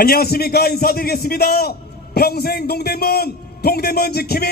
안녕하십니까. 인사드리겠습니다. 평생 동대문 지킴이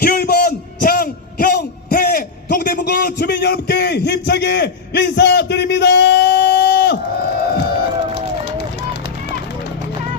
기울번 장경태 동대문구 주민 여러분께 힘차게 인사드립니다.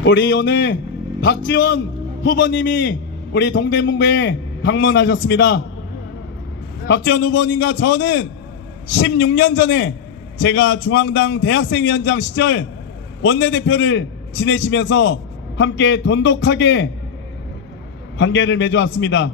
우리 오늘 박지원 후보님이 우리 동대문구에 방문하셨습니다. 박지원 후보님과 저는 16년 전에 제가 중앙당 대학생위원장 시절 원내대표를 지내시면서 함께 돈독하게 관계를 맺어왔습니다.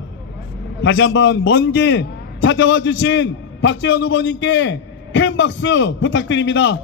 다시 한번 먼 길 찾아와 주신 박지원 후보님께 큰 박수 부탁드립니다.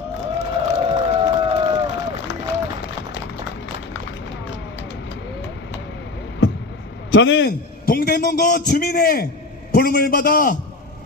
저는 동대문구 주민의 부름을 받아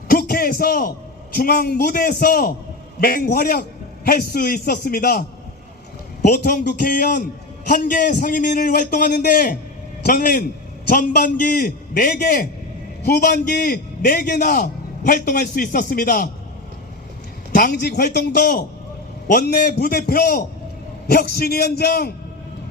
국회에서 중앙 무대에서 맹활약할 수 있었습니다. 보통 국회의원 1개 상임위를 활동하는데 저는 전반기 4개, 후반기 4개나 활동할 수 있었습니다. 당직 활동도 원내 부대표, 혁신위원장,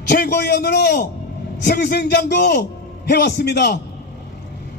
최고위원으로 승승장구 해왔습니다.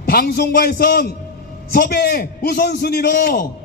방송과에선 섭외 우선순위로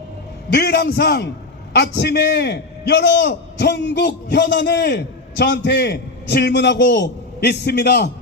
늘 항상 아침에 여러 전국 현안을 저한테 질문하고 있습니다.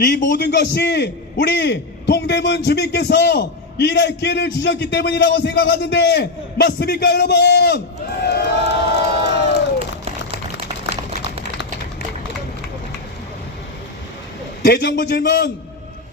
이 모든 것이 우리 동대문 주민께서 일할 기회를 주셨기 때문이라고 생각하는데 맞습니까, 여러분? 대정부 질문,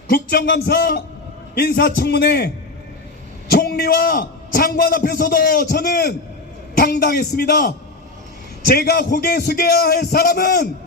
국정감사, 인사청문회, 총리와 장관 앞에서도 저는 당당했습니다. 제가 고개 숙여야 할 사람은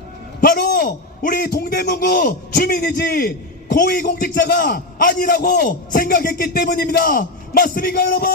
바로 우리 동대문구 주민이지 고위공직자가 아니라고 생각했기 때문입니다. 맞습니까, 여러분?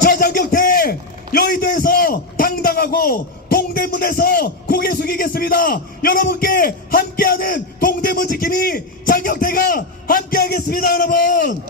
저 장경태 여의도에서 당당하고 동대문에서 고개 숙이겠습니다. 여러분께 함께하는 동대문 지킴이 장경태가 함께하겠습니다, 여러분.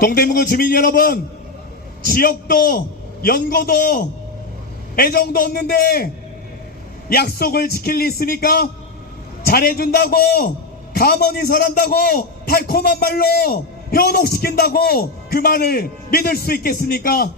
동대문구 주민 여러분, 지역도 연고도 애정도 없는데 약속을 지킬 리 있습니까? 잘해준다고, 가만히 설한다고, 달콤한 말로 현혹시킨다고 그 말을 믿을 수 있겠습니까?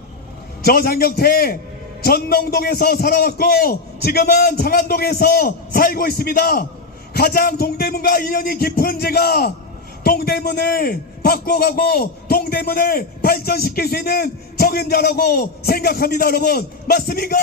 저 장경태 전농동에서 살아왔고 지금은 장안동에서 살고 있습니다. 가장 동대문과 인연이 깊은 제가 동대문을 바꿔가고 동대문을 발전시킬 수 있는 적임자라고 생각합니다. 여러분 맞습니까?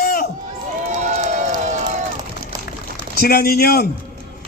지난 2년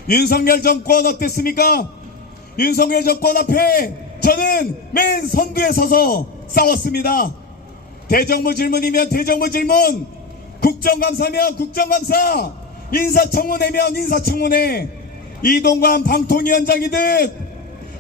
윤석열 정권 어땠습니까? 윤석열 정권 앞에 저는 맨 선두에 서서 싸웠습니다. 대정부 질문이면 대정부 질문, 국정감사면 국정감사, 인사청문회면 인사청문회, 이동관 방통위원장이든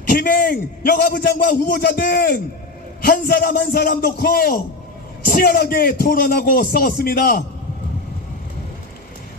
김행 여가부장과 후보자든 한 사람 한 사람 놓고 치열하게 토론하고 싸웠습니다.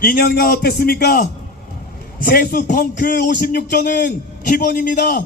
2년간 어땠습니까? 세수 펑크 56조는 기본입니다.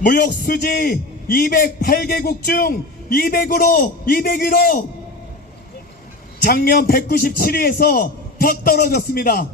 무역 수지 208개국 중 201호 작년 197위에서 더 떨어졌습니다.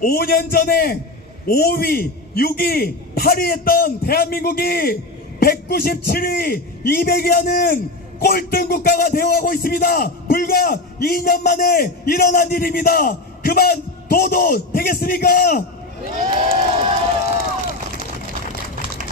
5년 전에 5위, 6위, 8위 했던 대한민국이 197위, 200위 하는 꼴등 국가가 되어가고 있습니다. 불과 2년 만에 일어난 일입니다. 그만 둬도 되겠습니까?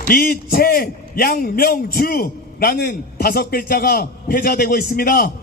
이채양명주라는 5글자가 회자되고 있습니다.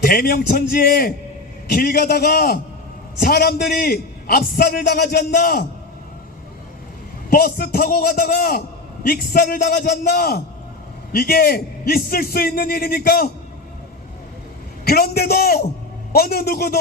대명천지에 길 가다가 사람들이 압살을 당하지 않나? 버스 타고 가다가 익사를 당하지 않나? 이게 있을 수 있는 일입니까? 그런데도 어느 누구도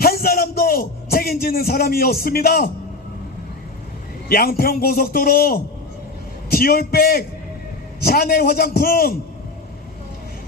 한 사람도 책임지는 사람이 없습니다. 양평고속도로 디올백, 샤넬 화장품,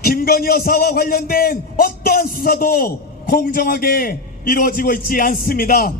김건희 여사와 관련된 어떠한 수사도 공정하게 이루어지고 있지 않습니다.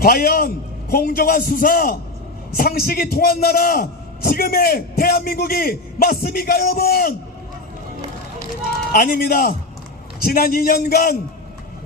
과연 공정한 수사, 상식이 통한 나라, 지금의 대한민국이 맞습니까, 여러분? 아닙니다. 지난 2년간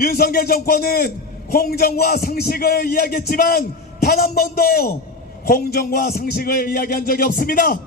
윤석열 정권은 공정과 상식을 이야기했지만 단 한 번도 공정과 상식을 이야기한 적이 없습니다.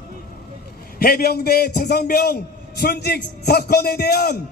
해병대 최상병 순직 사건에 대한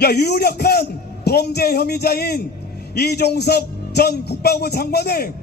유력한 범죄 혐의자인 이종섭 전 국방부 장관을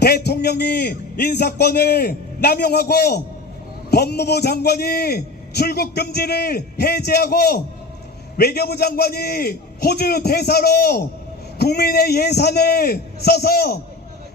대통령이 인사권을 남용하고 법무부 장관이 출국 금지를 해제하고 외교부 장관이 호주 대사로 국민의 예산을 써서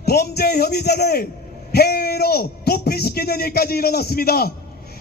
범죄 혐의자를 해외로 도피시키는 일까지 일어났습니다.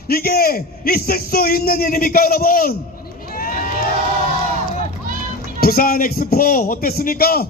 이게 있을 수 있는 일입니까, 여러분? 부산 엑스포 어땠습니까?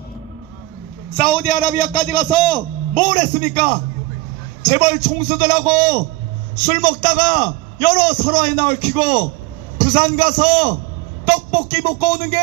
사우디아라비아까지 가서 뭘 했습니까? 재벌 총수들하고 술 먹다가 여러 설화에 얽히고 부산 가서 떡볶이 먹고 오는 게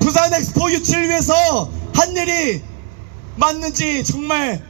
부산 엑스포 유치를 위해서 한 일이 맞는지 정말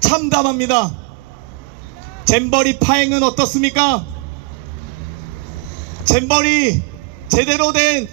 참담합니다. 잼버리 파행은 어떻습니까? 잼버리 제대로 된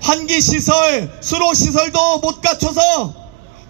환기시설, 수로시설도 못 갖춰서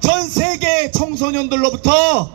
전 세계 청소년들로부터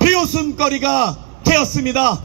비웃음거리가 되었습니다.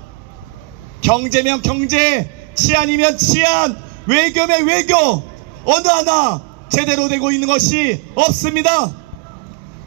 경제면 경제, 치안이면 치안, 외교면 외교, 어느 하나 제대로 되고 있는 것이 없습니다.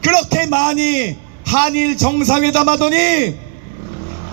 그렇게 많이 한일 정상회담 하더니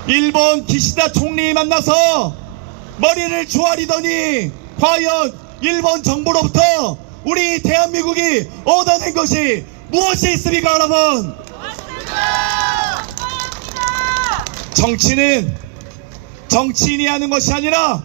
일본 기시다 총리 만나서 머리를 조아리더니 과연 일본 정부로부터 우리 대한민국이 얻어낸 것이 무엇이 있습니까, 여러분? 정치는 정치인이 하는 것이 아니라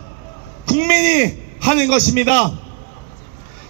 국민이 하는 것입니다.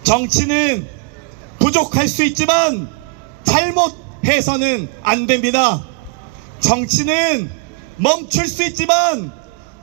정치는 부족할 수 있지만 잘못해서는 안 됩니다. 정치는 멈출 수 있지만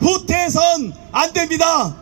후퇴해선 안 됩니다.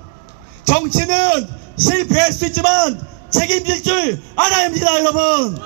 정치는 실패할 수 있지만 책임질 줄 알아야 합니다, 여러분.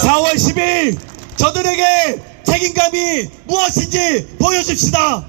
4월 10일 저들에게 책임감이 무엇인지 보여줍시다.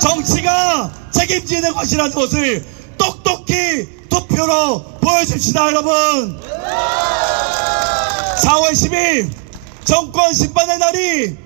정치가 책임지는 것이라는 것을 똑똑히 투표로 보여줍시다, 여러분. 4월 10일 정권 심판의 날이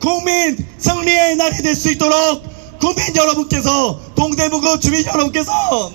국민 승리의 날이 될 수 있도록 국민 여러분께서, 동대문구 주민 여러분께서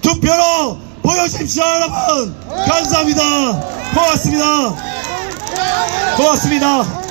투표로 보여주십시오, 여러분. 감사합니다. 고맙습니다. 고맙습니다.